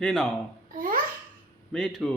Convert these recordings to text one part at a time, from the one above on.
খেয়ে নাও মিঠু।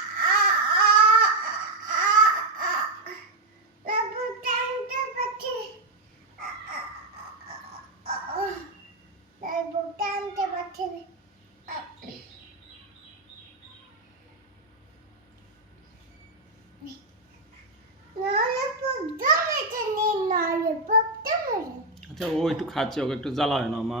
আচ্ছা ও একটু খাচ্ছে, ওকে একটু জ্বালায় না মা,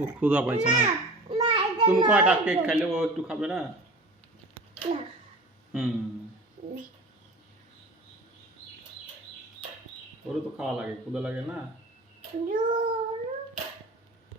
ও ক্ষুধা পাইছে না। তুমি কয়টা কেক খাইলে ও একটু খাবে না? ওরও তো খাওয়া লাগে, ক্ষুধা লাগে না?